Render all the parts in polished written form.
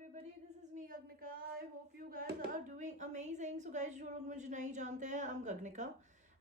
everybody, this is me Gagnika. I hope you guys are doing amazing. So guys, जो लोग मुझे नहीं जानते हैं, I'm Gagnika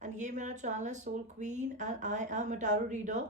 and ये मेरा चैनल है Soul Queen and I am a tarot reader.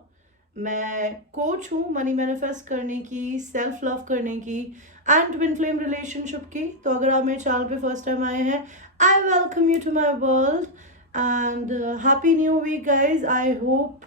मैं कोच हूँ मनी मैनिफेस्ट करने की, सेल्फ लव करने की एंड ट्विन फ्लेम रिलेशनशिप की. तो अगर आप मेरे चैनल पे फर्स्ट टाइम आए हैं, I welcome you to my world and happy new week guys. I hope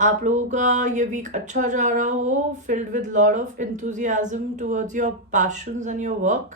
आप लोगों का ये वीक अच्छा जा रहा हो, filled with lot of enthusiasm towards your passions and your work.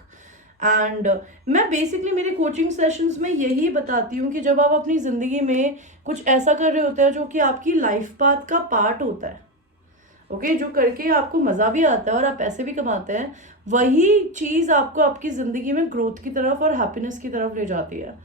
And मैं बेसिकली मेरे कोचिंग सेशंस में यही बताती हूँ कि जब आप अपनी ज़िंदगी में कुछ ऐसा कर रहे होते हैं जो कि आपकी लाइफ पाथ का पार्ट होता है, ओके, जो करके आपको मज़ा भी आता है और आप पैसे भी कमाते हैं, वही चीज़ आपको आपकी ज़िंदगी में ग्रोथ की तरफ और हैप्पीनेस की तरफ ले जाती है.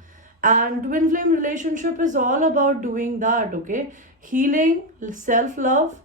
And twin flame relationship is all about doing that, okay? Healing, self-love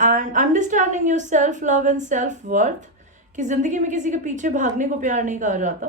and understanding your self-love and self-worth. कि ज़िंदगी में किसी के पीछे भागने को प्यार नहीं कहा जाता.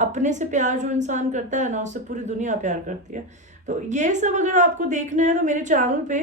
अपने से प्यार जो इंसान करता है ना, उससे पूरी दुनिया प्यार करती है. तो ये सब अगर आपको देखना है तो मेरे चैनल पे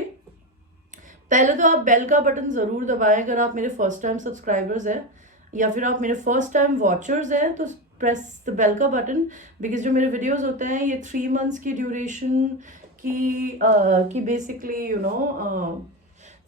पहले तो आप बेल का बटन ज़रूर दबाएं अगर आप मेरे फर्स्ट टाइम सब्सक्राइबर्स हैं, या फिर आप मेरे फर्स्ट टाइम वॉचर्स हैं तो प्रेस द बेल का बटन. बिकॉज जो मेरे वीडियोस होते हैं ये 3 months की ड्यूरेशन की बेसिकली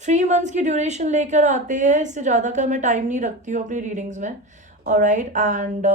3 months की ड्यूरेशन लेकर आते हैं. इससे ज़्यादा का मैं टाइम नहीं रखती हूँ अपनी रीडिंग्स में. ऑलराइट, एंड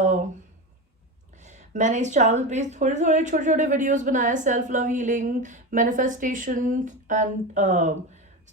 मैंने इस चैनल पे थोड़े थोड़े छोटे छोटे वीडियोस बनाए, self love, healing, manifestation and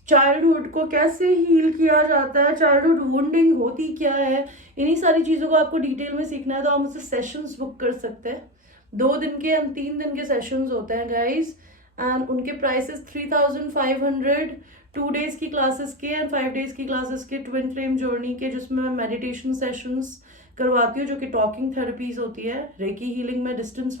childhood को कैसे हील किया जाता है, चाइल्डहुड वुंडिंग होती क्या है, इन्हीं सारी चीज़ों को आपको डिटेल में सीखना है तो आप मुझसे सेशंस बुक कर सकते हैं. 2 दिन के एंड 3 दिन के सेशंस होते हैं गाइज, एंड उनके प्राइसेस 3500, 2 days की क्लासेस के एंड 5 days की क्लासेस के, ट्विन फ्लेम जर्नी के, जिसमें मैं मेडिटेशन सेशंस करवाती हूँ जो कि टॉकिंग थेरेपीज होती है. रेकी हीलिंग में डिस्टेंस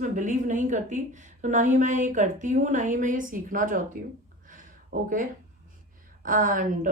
में बिलीव नहीं करती, तो ना ही मैं ये करती हूँ, ना ही मैं ये सीखना चाहती हूँ. ओके, एंड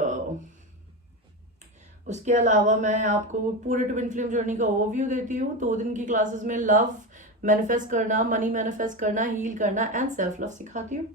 उसके अलावा मैं आपको पूरे ट्विन फ्लेम जर्नी का ओवरव्यू देती हूँ. 2 दिन की क्लासेस में लव मैनिफेस्ट करना, मनी मैनिफेस्ट करना, हील करना एंड सेल्फ लव सिखाती हूँ.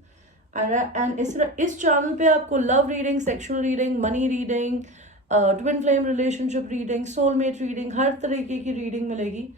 एंड इस चैनल पे आपको love reading, sexual reading, money reading, twin flame relationship reading, soulmate reading, हर तरीके की रीडिंग मिलेगी.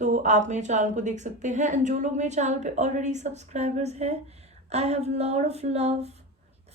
तो आप मेरे चैनल को देख सकते हैं. एंड जो लोग मेरे चैनल पे ऑलरेडी सब्सक्राइबर्स हैं, I have lot of love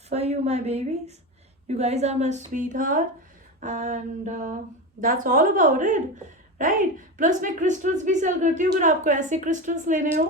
for you my babies. You guys are my sweetheart and that's all about it, right? Plus मैं क्रिस्टल्स भी सेल करती हूँ. अगर आपको ऐसे क्रिस्टल्स लेने हो,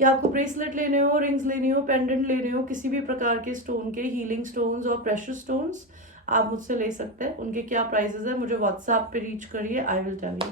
या आपको ब्रेसलेट लेने हो, रिंग्स लेनी हो, पेंडेंट लेने हो, किसी भी प्रकार के स्टोन के, हीलिंग स्टोन्स और प्रेशियस स्टोन्स, आप मुझसे ले सकते हैं. उनके क्या प्राइसेस है मुझे व्हाट्सएप पे रीच करिए, I will tell you.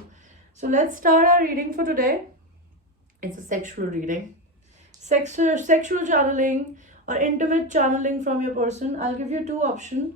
So let's start our reading for today. It's a sexual reading, sexual channeling or intimate channeling from your person. I'll give you 2 options.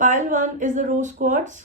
Pile 1 is the rose quartz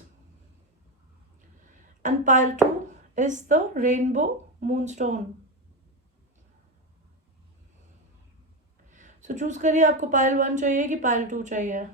and pile 2 is the rainbow moonstone. So choose करिए आपको pile 1 चाहिए कि pile 2 चाहिए.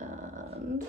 And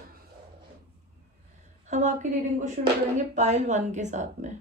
हम आपकी reading को शुरू करेंगे पाइल 1 के साथ में.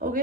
ओके,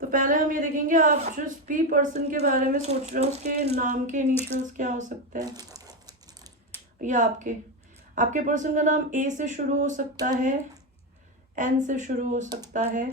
तो पहले हम ये देखेंगे आप जिस भी पर्सन के बारे में सोच रहे हो उसके नाम के इनिशियल्स क्या हो सकते हैं. या आपके पर्सन का नाम ए से शुरू हो सकता है, एन से शुरू हो सकता है,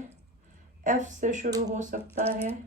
एफ से शुरू हो सकता है,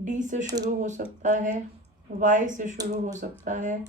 डी से शुरू हो सकता है, वाई से शुरू हो सकता है,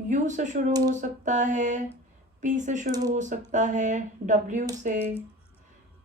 यू से शुरू हो सकता है, पी से शुरू हो सकता है, डब्ल्यू से,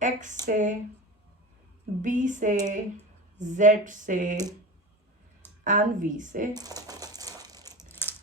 एक्स से, बी से, जेड से एंड वी से.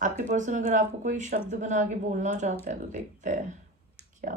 आपके पर्सन अगर आपको कोई शब्द बना के बोलना चाहते हैं तो देखते हैं क्या.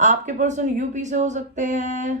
आपके पर्सन यूपी से हो सकते हैं,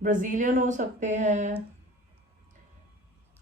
ब्राजीलियन हो सकते हैं,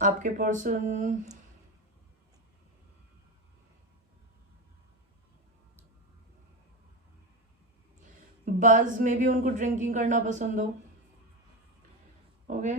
आपके पर्सन बज में भी उनको ड्रिंकिंग करना पसंद हो. ओके,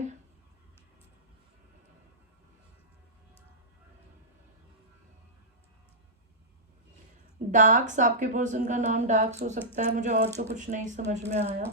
डार्क्स, आपके पर्सन का नाम डार्क्स हो सकता है. मुझे और तो कुछ नहीं समझ में आया.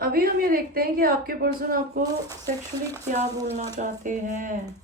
अभी हम ये देखते हैं कि आपके पर्सन आपको सेक्सुअली क्या बोलना चाहते हैं.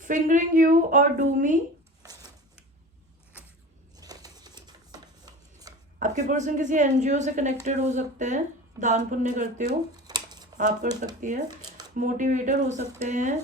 फिंगरिंग यू और डू मी. आपके पर्सन किसी एनजीओ से कनेक्टेड हो सकते हैं, दान पुण्य करते हो, आप कर सकती है. मोटिवेटर हो सकते हैं.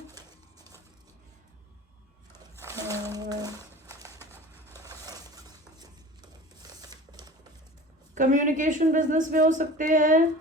कम्युनिकेशन बिजनेस में हो सकते हैं.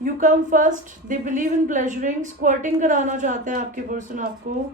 You come first. They believe in pleasuring. Squatting कराना चाहते हैं आपके पर्सन आपको.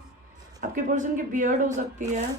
आपके पर्सन की बियर्ड हो सकती है.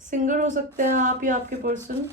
सिंगर हो सकते हैं आप या आपके पर्सन.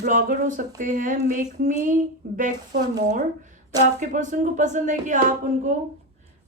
ब्लॉगर हो सकते हैं. Make me bag for more. तो आपके पर्सन को पसंद है कि आप उनको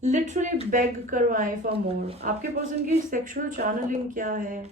लिटरली बेग करवाएं फॉर मोर. आपके पर्सन की सेक्सुअल चैनलिंग क्या है?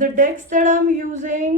The decks that I'm using,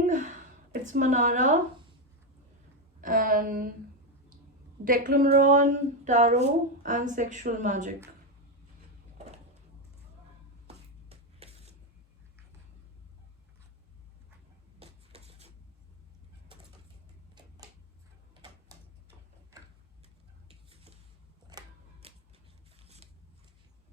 it's Manara and Declameron Tarot and Sexual Magic.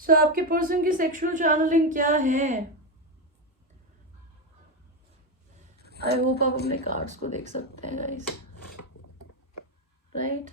So आपके पर्सन की सेक्सुअल चैनलिंग क्या है? आई होप आप अपने कार्ड्स को देख सकते हैं गाइस. राइट.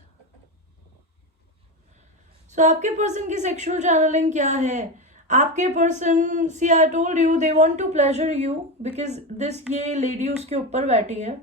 सो आपके पर्सन की सेक्सुअल चैनलिंग क्या है? आपके person, see I told you, they want to pleasure you because this, ये लेडी उसके ऊपर बैठी है,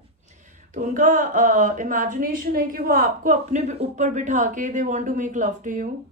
तो उनका इमेजिनेशन है कि वो आपको अपने ऊपर बिठा के they want to make love to you.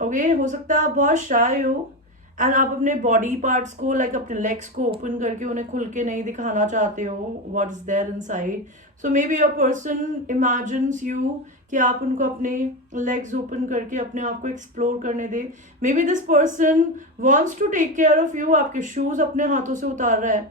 Okay, हो सकता है आप बहुत शाय हो एंड आप अपने बॉडी पार्ट्स को, लाइक अपने लेग्स को ओपन करके उन्हें खुल के नहीं दिखाना चाहते हो what is there inside. So may be your person imagines you कि आप उनको अपने लेग्स ओपन करके अपने आप को एक्सप्लोर करने दे. May B this person wants to take care of you. आपके शूज अपने हाथों से उतार रहा है,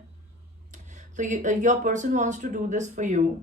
तो your person wants to do this for you.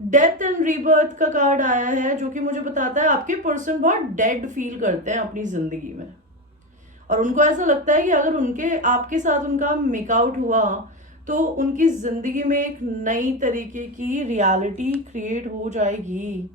Death and rebirth का कार्ड आया है, जो कि मुझे बताता है आपके पर्सन बहुत डेड फील करते हैं अपनी जिंदगी में, और उनको ऐसा लगता है कि अगर उनके आपके साथ उनका मेकआउट हुआ तो उनकी जिंदगी में एक नई तरीके की रियलिटी क्रिएट हो जाएगी.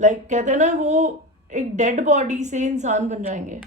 लाइक कहते हैं ना, वो एक डेड बॉडी से इंसान बन जाएंगे.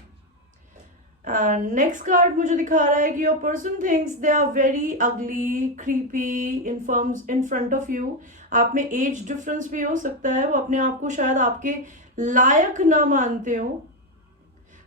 एंड नेक्स्ट कार्ड मुझे दिखा रहा है कि your person thinks they are very ugly, creepy in front of you. आप में एज डिफरेंस भी हो सकता है. वो अपने आप को शायद आपके लायक ना मानते हो.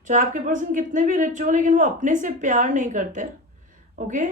चाहे आपके पर्सन कितने भी रिच हो, लेकिन वो अपने से प्यार नहीं करते. ओके,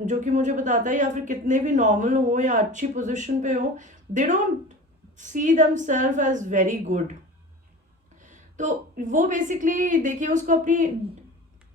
जो कि मुझे बताता है, या फिर कितने भी नॉर्मल हो या अच्छी पोजीशन पे हो, they don't see themselves as very good. तो वो बेसिकली देखिए, उसको अपनी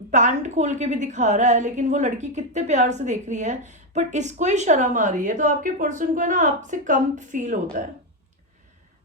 पैंट खोल के भी दिखा रहा है, लेकिन वो लड़की कितने प्यार से देख रही है, बट इसको ही शर्म आ रही है. तो आपके पर्सन को है ना आपसे कम फील होता है.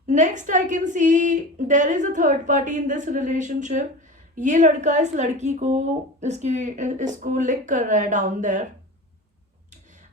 Next I can see there is a third party in this relationship. ये लड़का इस लड़की को इसको लिक कर रहा है डाउन देयर,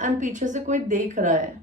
एंड पीछे से कोई देख रहा है.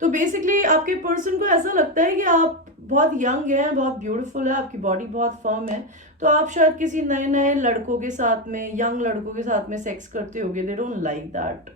तो बेसिकली आपके पर्सन को ऐसा लगता है कि आप बहुत यंग है, बहुत ब्यूटीफुल है, आपकी बॉडी बहुत फर्म है, तो आप शायद किसी नए नए लड़कों के साथ में, यंग लड़कों के साथ में सेक्स करते होगे. They don't like that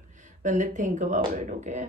when they think about it. Okay,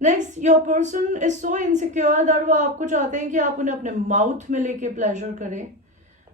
next, your person is so insecure that वो आपको चाहते हैं कि आप उन्हें अपने माउथ में लेके प्लेजर करें.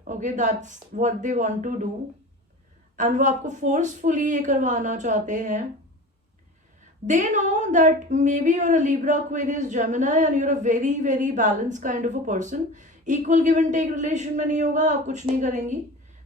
Okay, that's what they want to do, and वो आपको फोर्सफुली ये करवाना चाहते हैं. They know that maybe you're a Libra, Aquarius, Gemini and you're a very very balanced kind of a person. Equal give and take relation में नहीं होगा, आप कुछ नहीं करेंगी.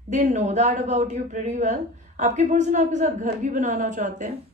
They know that about you pretty well. आपके person आपके साथ घर भी बनाना चाहते हैं।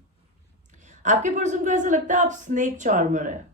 आपके पर्सन को ऐसा लगता है आप स्नेक चार्मर है।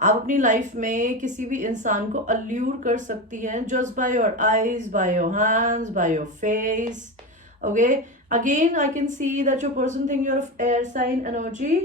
आप अपनी लाइफ में किसी भी इंसान को अल्यूर कर सकती हैं just by your eyes, by your hands, by your face. Okay, again I can see that your person think you're of air sign energy.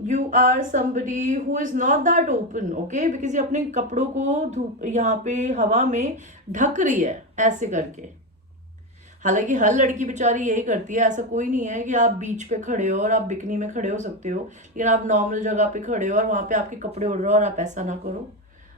You are somebody who is not that open, okay? Because ये अपने कपड़ों को धूप यहाँ पे हवा में ढक रही है ऐसे करके। हालांकि हर लड़की बेचारी यही करती है, ऐसा कोई नहीं है कि आप बीच पे खड़े हो और आप बिकनी में खड़े हो सकते हो, लेकिन आप नॉर्मल जगह पे खड़े हो और वहां पे आपके कपड़े उड़ रहे हो और आप ऐसा ना करो।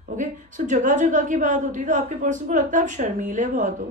ओके, सो जगह जगह की बात होती है। तो आपके पर्सन को लगता है आप शर्मीले बहुत हो,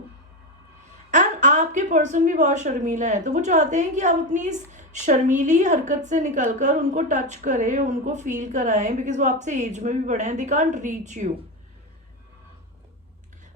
एंड आपके पर्सन भी बहुत शर्मीला है, तो वो चाहते हैं कि आप अपनी इस शर्मीली हरकत से निकलकर उनको टच करें, उनको फील कराएं, बिकॉज वो आपसे एज में भी बड़े हैं, they can't reach you.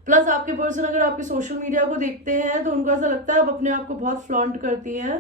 Plus आपके पर्सन अगर आपके सोशल मीडिया को देखते हैं तो उनको ऐसा लगता है आप अपने आप को बहुत फ्लॉन्ट करती हैं।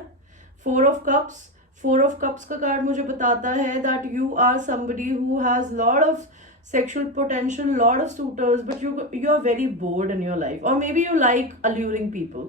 4 ऑफ कप्स का कार्ड मुझे बताता है that you are somebody who has lot of sexual potential, lot of suitors, but you are very bored in your life, or maybe you like alluring people.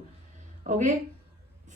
Okay,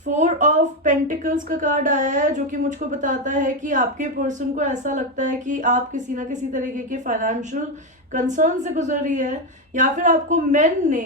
4 of pentacles का card आया है जो कि मुझको बताता है कि आपके पर्सन को ऐसा लगता है कि आप किसी ना किसी तरीके के फाइनेंशियल कंसर्न से गुजर रही है, या फिर आपको मेन ने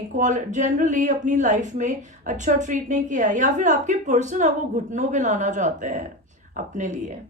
जनरली अपनी लाइफ में अच्छा ट्रीट नहीं किया है, या फिर आपके पर्सन आपको घुटनों पे लाना चाहते हैं अपने लिए।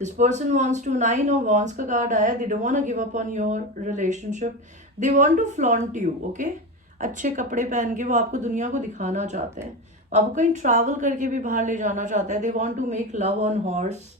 This person wants to 9 of wands का कार्ड आया। They don't want to give up on your relationship, they want to flaunt you. Okay, अच्छे कपड़े पहन के वो आपको दुनिया को दिखाना चाहते हैं, आपको कहीं ट्रैवल करके भी बाहर ले जाना चाहते हैं। They want to make love on horse.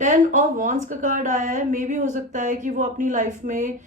10 of wands का कार्ड आया है। मे भी हो सकता है कि वो अपनी लाइफ में,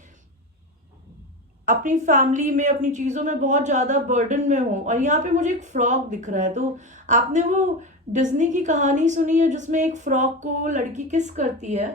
अपनी फैमिली में, अपनी चीज़ों में बहुत ज़्यादा बर्डन में हो। और यहाँ पे मुझे एक फ्रॉक दिख रहा है, तो आपने वो डिज्नी की कहानी सुनी है जिसमें एक फ्रॉक को लड़की किस करती है,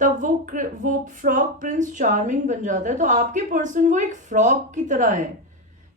तब वो फ्रॉक प्रिंस चार्मिंग बन जाता है। तो आपके पर्सन वो एक फ्रॉक की तरह है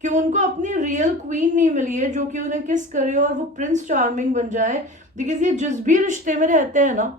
कि उनको अपनी रियल क्वीन नहीं मिली है जो कि उन्हें किस करे और वो प्रिंस चार्मिंग बन जाए। बिकॉज ये जिस भी रिश्ते में रहते हैं ना,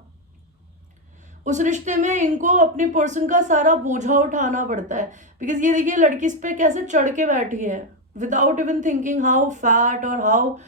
उस रिश्ते में इनको अपने पर्सन का सारा बोझा उठाना पड़ता है। बिकॉज ये देखिए लड़की इस पे कैसे चढ़ के बैठी है without even thinking how fat और how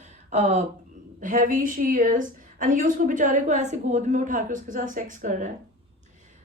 heavy she is, and ये उसको बेचारे को ऐसे गोद में उठा के उसके साथ सेक्स कर रहा है।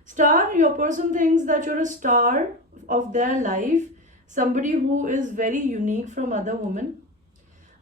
Star, your person thinks that you're a star of their life, somebody who is very unique from other women।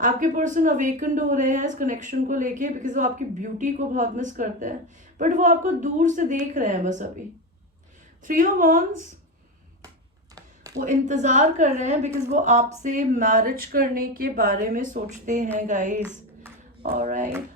आपके पर्सन अवेकन्ड हो रहे हैं इस कनेक्शन को लेके, बिकॉज वो आपकी ब्यूटी को बहुत मिस करते हैं, बट वो आपको दूर से देख रहे हैं बस अभी। 3 ऑफ वॉन्ड्स, वो इंतजार कर रहे हैं बिकॉज वो आपसे मैरिज करने के बारे में सोचते हैं गाइस। ऑलराइट,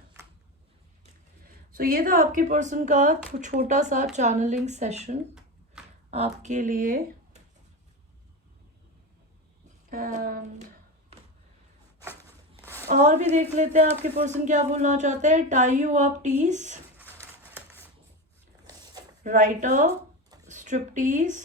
सो ये था आपके पर्सन का छोटा सा चैनलिंग सेशन आपके लिए। एंड और भी देख लेते हैं आपके पर्सन क्या बोलना चाहते हैं। Tie you up tease, writer, striptease,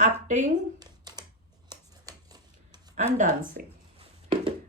acting and dancing.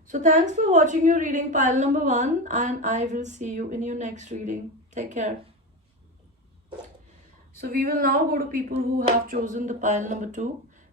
So thanks for watching your reading pile number 1, and I will see you in your next reading. Take care. So we will now go to people who have chosen the pile number 2,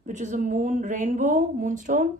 which is a moon rainbow moonstone.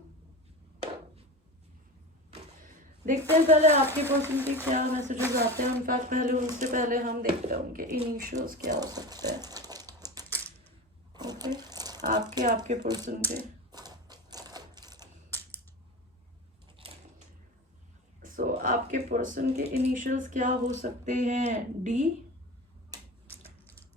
देखते हैं पहले आपके person के क्या messages आते हैं। In fact पहले उनसे पहले हम देखते हैं उनके इनिशियल्स क्या हो सकते हैं। ओके, आपके पर्सन के। सो आपके पर्सन के इनिशियल्स क्या हो सकते हैं। D,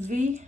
V,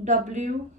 W,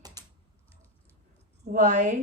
Y,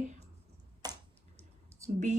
B,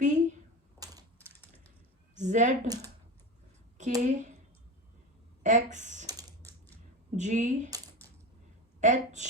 P, Z, K, X, G, H,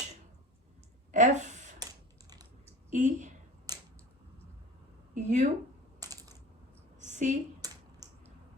F, E, U, C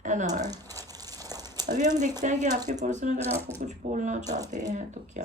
and R. अभी हम देखते हैं कि आपके पर्सन अगर आपको कुछ बोलना चाहते हैं तो क्या।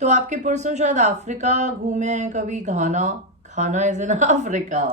तो आपके पर्सन शायद अफ्रीका घूमे हैं कभी। घाना इज इन अफ्रीका।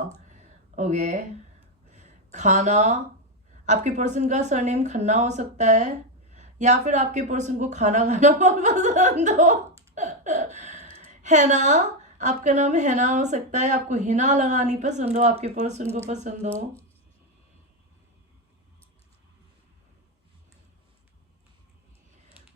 ओके, खाना, आपके पर्सन का सरनेम खन्ना हो सकता है, या फिर आपके पर्सन को खाना खाना बहुत पसंद हो। है ना, आपका नाम हैना हो सकता है, आपको हिना लगानी पसंद हो, आपके पर्सन को पसंद हो।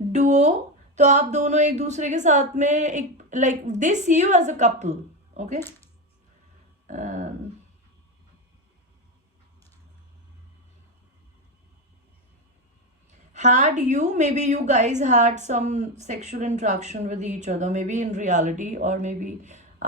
डुओ, तो आप दोनों एक दूसरे के साथ में एक like they see you as a couple, okay. Had you, maybe you guys had some sexual interaction with each other, maybe in reality or maybe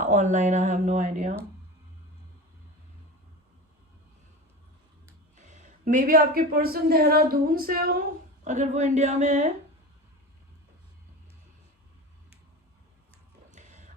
online, I have no idea. Maybe आपके person Dehradun से हो, अगर वो India में है।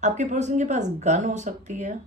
आपके person के पास gun हो सकती है।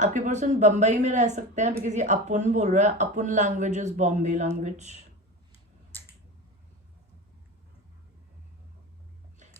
आपके पर्सन बम्बई में रह सकते हैं, बिकॉज ये अपुन बोल रहा है, अपुन language is Bombay language.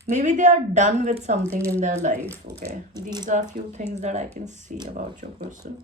Maybe they are done with something in their life, okay? These are few things that I can see about your person.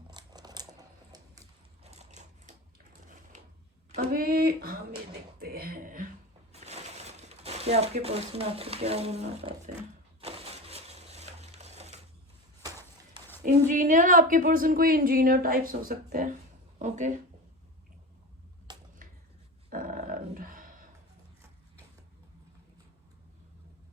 अभी हम ये देखते हैं कि आपके पर्सन आपको क्या बोलना चाहते हैं। इंजीनियर, आपके पर्सन कोई इंजीनियर टाइप्स हो सकते हैं, ओके। एंड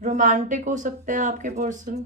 रोमांटिक हो सकते हैं आपके person.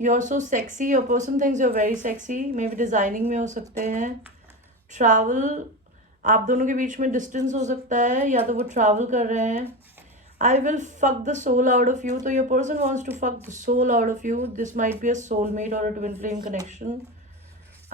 You are so sexy, your person thinks you are very sexy, maybe designing में हो सकते हैं। ट्रैवल, आप दोनों के बीच में डिस्टेंस हो सकता है, या तो वो ट्रैवल कर रहे हैं। I will fuck the soul out of you, तो your person wants to fuck the soul out of you. This might be a soulmate or a twin flame connection.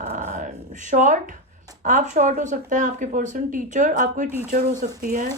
And short, आप short हो सकते हैं, आपके person teacher, आप कोई teacher हो सकती है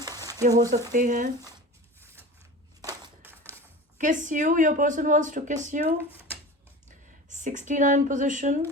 या हो सकते हैं। Kiss you, your person wants to kiss you. 69 position.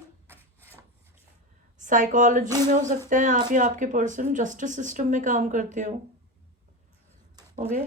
Psychology में हो सकते हैं आप या आपके पर्सन, जस्टिस सिस्टम में काम करते हो, okay.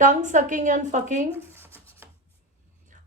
Tongue sucking and fucking,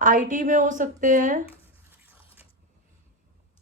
IT में हो सकते हैं।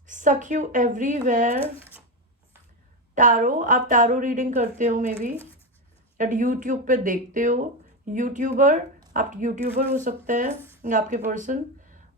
सक यू एवरीवेयर, टैरो, आप टैरो रीडिंग करते हो मे बी, या यूट्यूब पे देखते हो। यूट्यूबर, आप यूट्यूबर हो सकते हैं आपके person.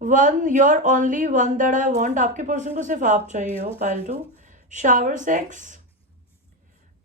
One, your only one that I want, आपके पर्सन को सिर्फ आप चाहिए हो। Pile two, shower sex,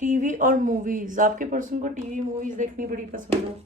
TV और मूवीज, आपके पर्सन को टीवी मूवीज देखनी बड़ी पसंद हो।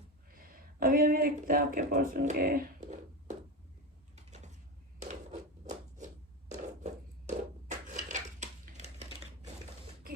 अभी अभी देखते हैं आपके पर्सन के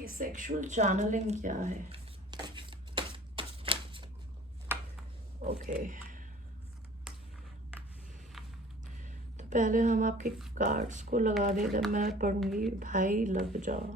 सेक्सुअल चैनलिंग क्या है, ओके। तो पहले हम आपके कार्ड्स को लगा देते, मैं पढ़ूंगी, भाई लग जाओ।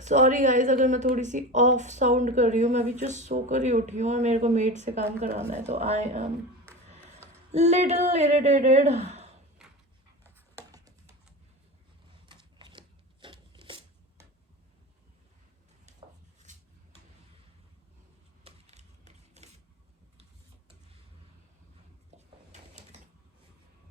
सॉरी गाइज अगर मैं थोड़ी सी ऑफ साउंड कर रही हूँ, मैं अभी जस्ट सो कर ही उठी हूँ और मेरे को मेड से काम कराना है, तो I am little irritated.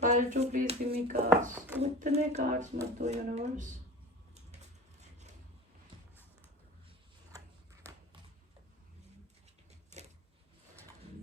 Pile two, please give me cards. उतने कार्ड्स मत दो यूनिवर्स।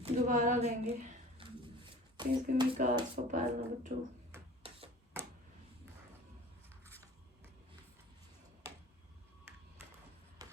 दोबारा देंगे। Please give me cards for pile number 2।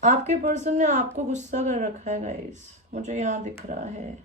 आपके पर्सन ने आपको गुस्सा कर रखा है गाइस, मुझे यहाँ दिख रहा है।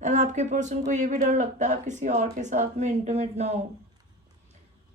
एंड आपके पर्सन को ये भी डर लगता है आप किसी और के साथ में इंटीमेट ना हो,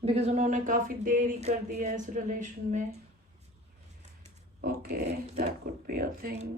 बिकॉज उन्होंने काफ़ी देरी कर दी है इस रिलेशन में, okay. That could be a thing.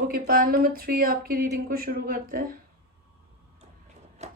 Okay, pan number 3 आपकी रीडिंग को शुरू करते हैं।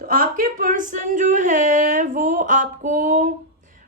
तो आपके पर्सन जो है वो आपको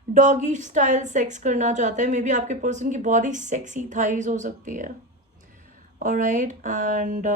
डॉगी स्टाइल सेक्स करना चाहते हैं। मे बी आपके पर्सन की बॉडी सेक्सी थाइज हो सकती है, ऑलराइट, एंड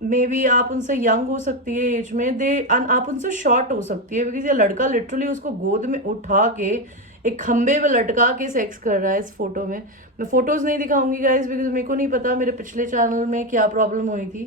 मे बी आप उनसे यंग हो सकती है एज में, आप उनसे शॉर्ट हो सकती है, बिकॉज ये लड़का लिटरली उसको गोद में उठा के एक खंबे पे लटका के सेक्स कर रहा है इस फोटो में। मैं फोटोज नहीं दिखाऊंगी गाइस, बिकॉज मेरे को नहीं पता मेरे पिछले चैनल में क्या प्रॉब्लम हुई थी,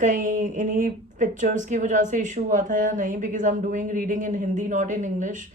कहीं इन्हीं पिक्चर्स की वजह से इशू हुआ था या नहीं, because I am doing reading in Hindi not in English,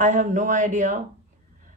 I have no idea.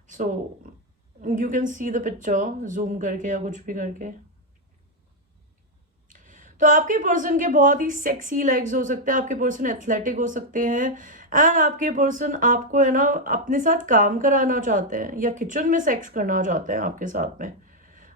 So you can see the picture zoom करके या कुछ भी करके। तो आपके पर्सन के बहुत ही सेक्सी लेग्स हो सकते हैं, आपके पर्सन एथलेटिक हो सकते हैं, एंड आपके पर्सन आपको है ना अपने साथ काम कराना चाहते हैं या किचन में सेक्स करना चाहते हैं आपके साथ में।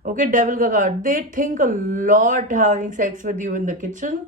ओके, डेविल का card, they think a lot having sex with you in the kitchen,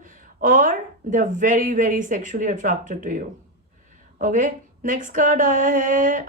और they are very very sexually attracted to you. Okay, next card आया है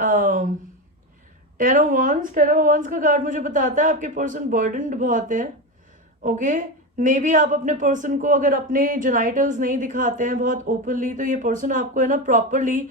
ten of wands. Ten of wands का card मुझे बताता है आपके person बर्डन्ड बहुत है। ओके, मे बी आप अपने पर्सन को अगर अपने जेनाइटल्स नहीं दिखाते हैं बहुत ओपनली, तो ये पर्सन आपको है ना प्रॉपरली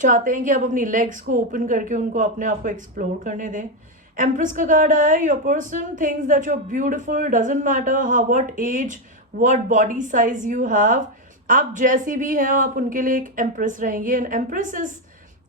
चाहते हैं कि आप अपनी लेग्स को ओपन करके उनको अपने आप को एक्सप्लोर करने दें। एम्प्रेस का कार्ड आया है, your person thinks that you are beautiful, doesn't matter how what age what body size you have, आप जैसी भी हैं आप उनके लिए एक एम्प्रेस रहेंगी। And empress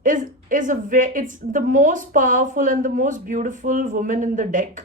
it's the most powerful and the most beautiful woman in the deck,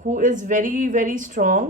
who is very very strong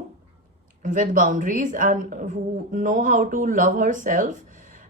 with boundaries and who know how to love herself।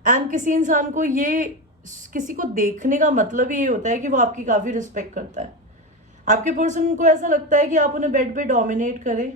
and किसी इंसान को ये किसी को देखने का मतलब ये होता है कि वो आपकी काफ़ी रिस्पेक्ट करता है। आपके पर्सन को ऐसा लगता है कि आप उन्हें बेड पे डोमिनेट करें,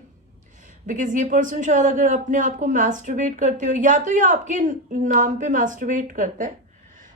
बिकॉज ये पर्सन शायद अगर अपने आप को मैस्टरबेट करते हो या तो ये आपके नाम पे मैस्टरबेट करता है,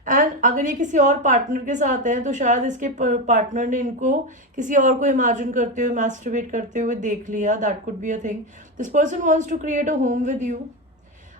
एंड अगर ये किसी और पार्टनर के साथ हैं तो शायद इसके पार्टनर ने इनको किसी और को इमेजिन करते हुए मैस्टरबेट करते हुए देख लिया। That could be a thing. This person wants to create a home with you.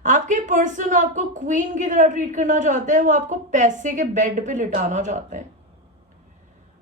आपके पर्सन आपको क्वीन की तरह ट्रीट करना चाहते हैं, वो आपको पैसे के बेड पे लिटाना चाहते हैं।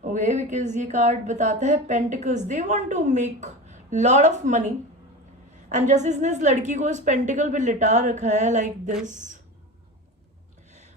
ओके, बिकॉज ये कार्ड बताता है pentacles, they want to make lot of money, and जैसे इसने इस लड़की को इस पेंटिकल पे लिटा रखा है लाइक दिस,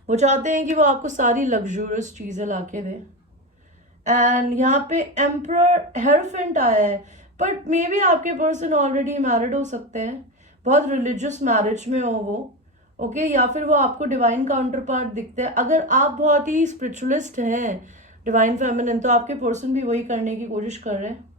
वो चाहते हैं कि वो आपको सारी लग्जूरियस चीज़ें ला के दें। एंड यहाँ पे एम्परर हेरोफेंट आया है, बट मे बी आपके पर्सन ऑलरेडी मैरिड हो सकते हैं, बहुत रिलीजियस मैरिज में हो वो। ओके, या फिर वो आपको डिवाइन काउंटर पार्ट दिखते हैं। अगर आप बहुत ही स्पिरिचुअलिस्ट हैं, डिवाइन फेमिनिन, तो आपके पर्सन भी वही करने की कोशिश कर रहे हैं।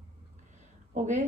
ओके,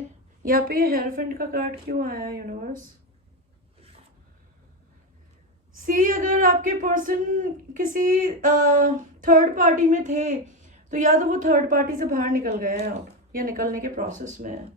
यहाँ पे ये हेरोफेंट का कार्ड क्यों आया है यूनिवर्स? सी, अगर आपके पर्सन किसी थर्ड पार्टी में थे तो या तो वो थर्ड पार्टी से बाहर निकल गए हैं अब, या निकलने के प्रोसेस में है,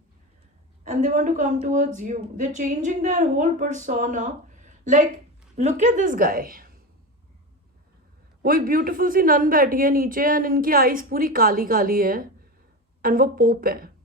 and they want to come towards you. They are changing their whole persona. Like look at this guy, वो एक ब्यूटीफुल सी नन बैठी है नीचे, एंड इनकी आईज पूरी काली काली है, एंड वो पोप है।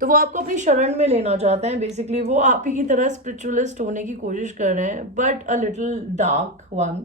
तो वो आपको अपनी शरण में लेना चाहते हैं। बेसिकली वो आप ही की तरह स्पिरिचुअलिस्ट होने की कोशिश कर रहे हैं, but a little dark one.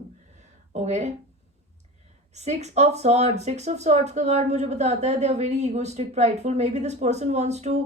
Okay, six of swords का कार्ड मुझे बताता है they are very egoistic, prideful. May be this person wants to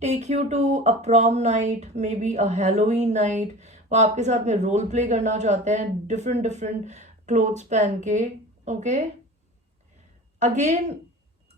take you to a prom night, maybe a Halloween night. वो आपके साथ में role play करना चाहते हैं डिफरेंट डिफरेंट क्लोथ्स पहन के। ओके, अगेन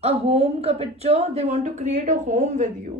a home का picture, they want to create a home with you।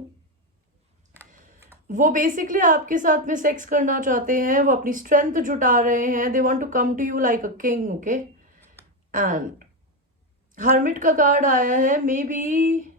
वो बेसिकली आपके साथ में सेक्स करना चाहते हैं, वो अपनी स्ट्रेंथ जुटा रहे हैं, they want to come to you like a king। okay, and hermit का कार्ड आया है, may be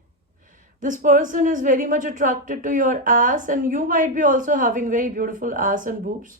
this person is very much attracted to your ass and you might be also having very beautiful ass and boobs।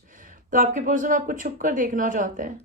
तो आपके person आपको छुप कर देखना चाहते हैं।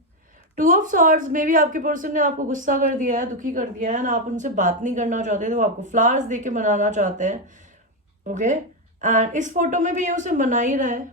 Two of swords, may be आपके पर्सन ने आपको गुस्सा कर दिया है, दुखी कर दिया है, ना आप उनसे बात नहीं करना चाहते, तो वो आपको फ्लावर्स दे के मनाना चाहते हैं। ओके, एंड इस फोटो में भी ये उसे मना ही रहा है।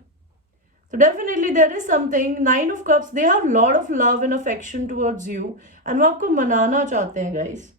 तो definitely there is something. Nine of cups, they have lot of love and affection towards you, and वो आपको मनाना चाहते हैं guys.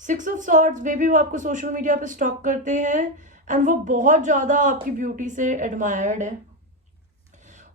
Six of swords, maybe वो आपको सोशल मीडिया पे स्टॉक करते हैं, एंड वो बहुत ज़्यादा आपकी ब्यूटी से एडमायर्ड है।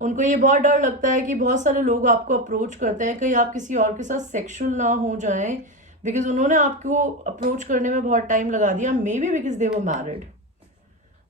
उनको ये बहुत डर लगता है कि बहुत सारे लोग आपको अप्रोच करते हैं, कहीं आप किसी और के साथ सेक्सुअल ना हो जाएं, बिकॉज उन्होंने आपको अप्रोच करने में बहुत टाइम लगा दिया, may be because they were married.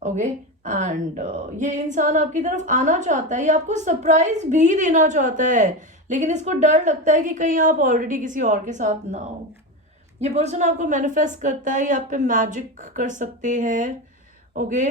Okay. And ये इंसान आपकी तरफ आना चाहता है, ये आपको सरप्राइज भी देना चाहता है, लेकिन इसको डर लगता है कि कहीं आप ऑलरेडी किसी और के साथ ना हो। ये पर्सन आपको मैनिफेस्ट करता है, ये आप पे मैजिक कर सकते हैं। ओके,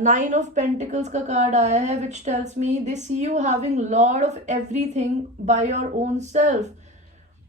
9 ऑफ पेंटिकल्स का कार्ड आया है which tells me they see you having lot of everything by your own self.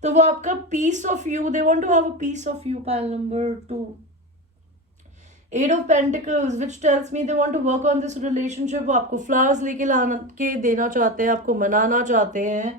तो वो आपका piece of you, they want to have a piece of you. Pile number 2, 8 of Pentacles which tells me they want to work on this relationship। वो आपको flowers लेके लाना के देना चाहते हैं, आपको मनाना चाहते हैं,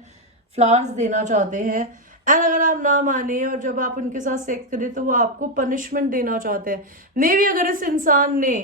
फ्लावर्स देना चाहते हैं। एंड अगर आप ना माने और जब आप उनके साथ सेक्स करें तो वो आपको पनिशमेंट देना चाहते हैं। मे बी अगर इस इंसान ने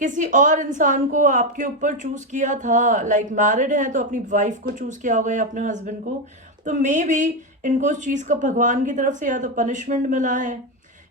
किसी और इंसान को आपके ऊपर चूज किया था, लाइक मैरिड है तो अपनी वाइफ को चूज किया होगा या अपने हस्बैंड को, तो मे बी इनको उस चीज का भगवान की तरफ से या तो पनिशमेंट मिला है,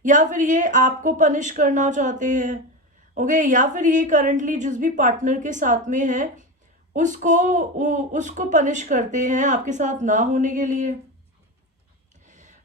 या फिर ये आपको पनिश करना चाहते हैं। ओके, या फिर ये करंटली जिस भी पार्टनर के साथ में है उसको पनिश करते हैं आपके साथ ना होने के लिए।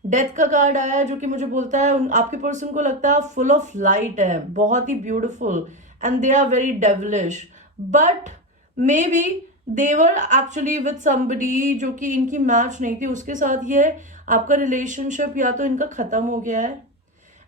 डेथ का कार्ड आया है जो कि मुझे बोलता है आपके पर्सन को लगता है फुल ऑफ लाइट है, बहुत ही beautiful, and they are very devilish, but may be they were actually with somebody जो कि इनकी मैच नहीं थी, उसके साथ ये आपका रिलेशनशिप या तो इनका खत्म हो गया है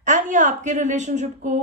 एंड ये आपके रिलेशनशिप को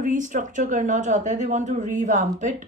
रीस्ट्रक्चर करना चाहते हैं। They want to revamp it.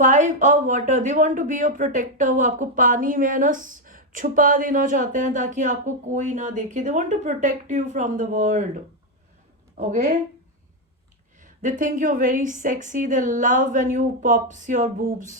5 of water, they want to be a protector. वो आपको पानी में ना छुपा देना चाहते हैं ताकि आपको कोई ना देखे। They want to protect you from the world. Okay, they think you are very sexy, they love when you pops your boobs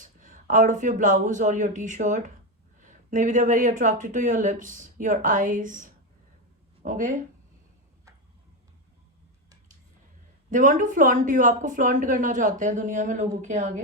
out of your blouse or your t-shirt. Maybe they're very attracted to your lips, your eyes. Okay, they want to flaunt you. आपको flaunt करना चाहते हैं दुनिया में लोगों के आगे,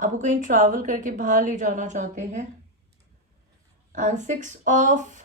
आपको कहीं ट्रैवल करके बाहर ले जाना चाहते हैं। एंड 6 ऑफ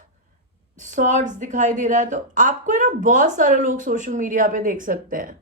सॉर्ड्स दिखाई दे रहा है, तो आपको ना बहुत सारे लोग सोशल मीडिया पे देख सकते हैं,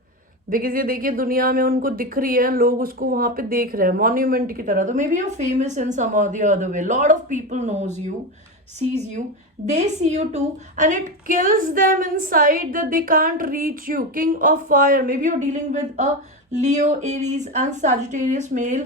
बिकॉज ये देखिए दुनिया में उनको दिख रही है, लोग उसको वहां पे देख रहे हैं मॉन्यूमेंट की तरह। तो may be you famous in some और the other way, lot of people knows you, sees you, they see you too, and it kills them inside that they can't reach you. King of fire, maybe you're dealing with a Leo, Aries and Sagittarius male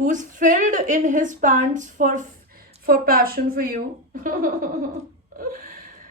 who's filled in his pants for passion for you.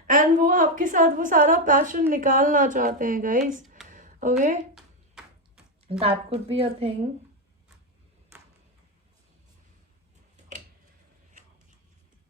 And वो आपके साथ वो सारा passion निकालना चाहते हैं guys. Okay, that could be a thing.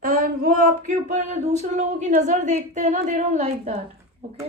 And वो आपके ऊपर दूसरे लोगों की नजर देखते हैं ना, they don't like that. Okay,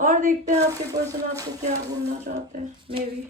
और देखते हैं आपके पर्सन आपको क्या बोलना चाहते हैं। मे बी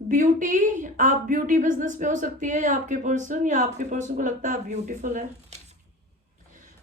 ब्यूटी, आप ब्यूटी बिजनेस में हो सकती है, या आपके पर्सन को लगता है आप ब्यूटीफुल है।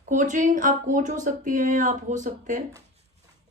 कोचिंग, आप कोच हो सकती है या आप हो सकते हैं,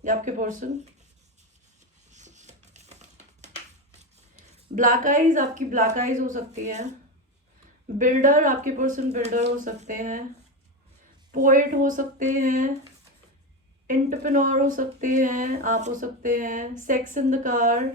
या आपके पर्सन। ब्लैक आइज, आपकी ब्लैक आइज हो सकती है। बिल्डर, आपके पर्सन बिल्डर हो सकते हैं। पोएट हो सकते हैं। एंटरप्रेन्योर हो सकते हैं, आप हो सकते हैं। Sex in the car,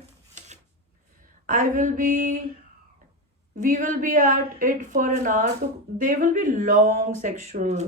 we will be at it for an hour, so there will be long sexual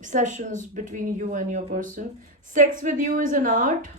sessions between you and your person. Sex with you is an art.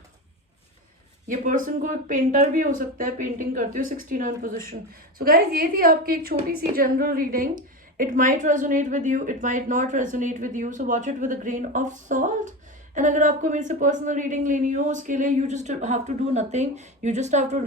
ये person को एक painter भी हो सकता है, painting करते हो। 69 position. So guys, ये थी आपकी एक छोटी सी general reading. It might resonate with you, it might not resonate with you, so watch it with a grain of salt. And अगर आपको मेरे से पर्सनल रीडिंग लेनी हो, उसके लिए you just have to do nothing, you just have to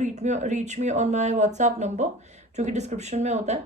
reach me on my WhatsApp number जो कि डिस्क्रिप्शन में होता है।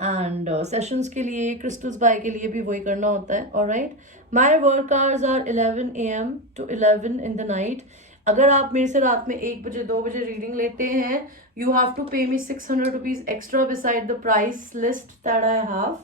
एंड सेशंस के लिए, क्रिस्टल्स बाय के लिए भी वही करना होता है। Alright, my work hours are 11 AM to 11 in the night. अगर आप मेरे से रात में 1 बजे 2 बजे रीडिंग लेते हैं, you have to pay me 600 rupees extra beside the price list that I have.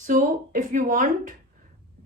So if you want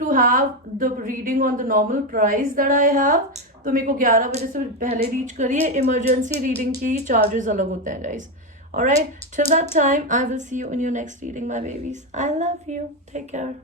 to have the reading on the normal price that I have, तो मेरे को 11 बजे से पहले रीच करिए। Emergency reading की charges अलग होते हैं guys. Alright, till that time I will see you in your next reading my babies. I love you, take care.